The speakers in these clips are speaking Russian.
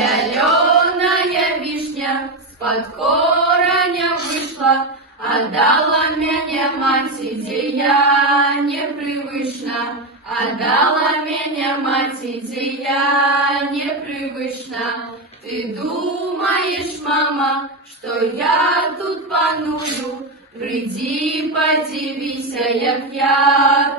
Зеленая вишня з-под кореня вышла, отдала меня мать, где я непривычна. Отдала меня мать, где я непривычна. Ты думаешь, мама, что я тут паную? Приди, подивися, як я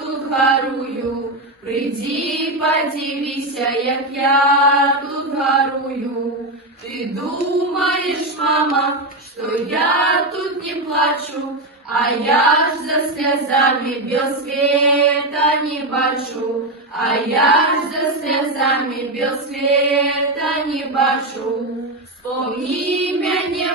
тут горую. Приди, подивися, як я тут горую. Ты думаешь, мама, что я тут не плачу, а я ж за слезами бел света не бачу, а я ж за слезами бел света не бачу. Вспомни меня,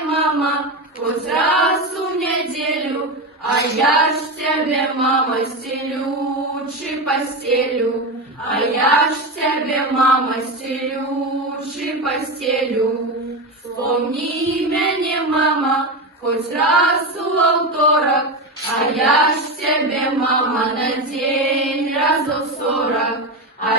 мама, хоть раз у неделю, а я ж тебе, мама, стелючи постелю, а я ж тебе, мама, стелючи постелю. Вспомни меня, мама, хоть раз у вівторок, а я ж тебе, мама, на день разов 40, а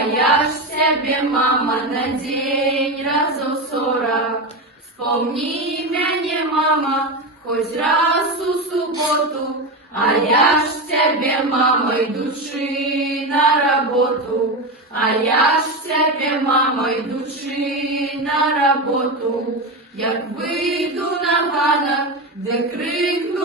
я ж тебе, мама, на день разов 40. Вспомни меня, мама, хоть раз у субботу, а я ж тебе, мама, идучи на работу, а я ж тебе, мама, идучи на работу. Як вийду на ганок, де крикну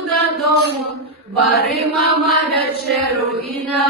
додому, вари, мама, вечеру і на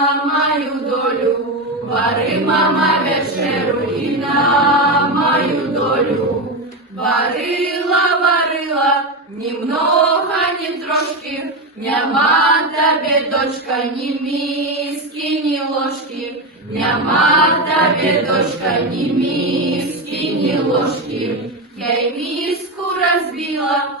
мою долю, вари, мама, вечеру і на мою долю. Варила, варила, ні много, ні трошки, нема тебе, дочка, ні миски, ні ложки, нема тебе, дочка, ні миски, ні ложки. Я и миску разбила,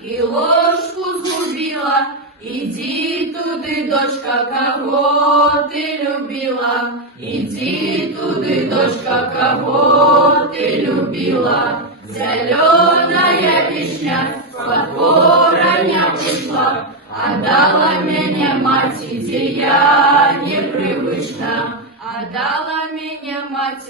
и ложку сгубила. Иди туды, дочка, кого ты любила. Иди туды, дочка, кого ты любила. Зеленая вишня с-под кореня вышла, отдала меня мать, где я непривычна. Отдала меня мать,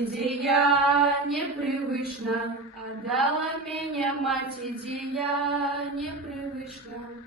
где я непривычна. Отдала меня мать, где я непривычна.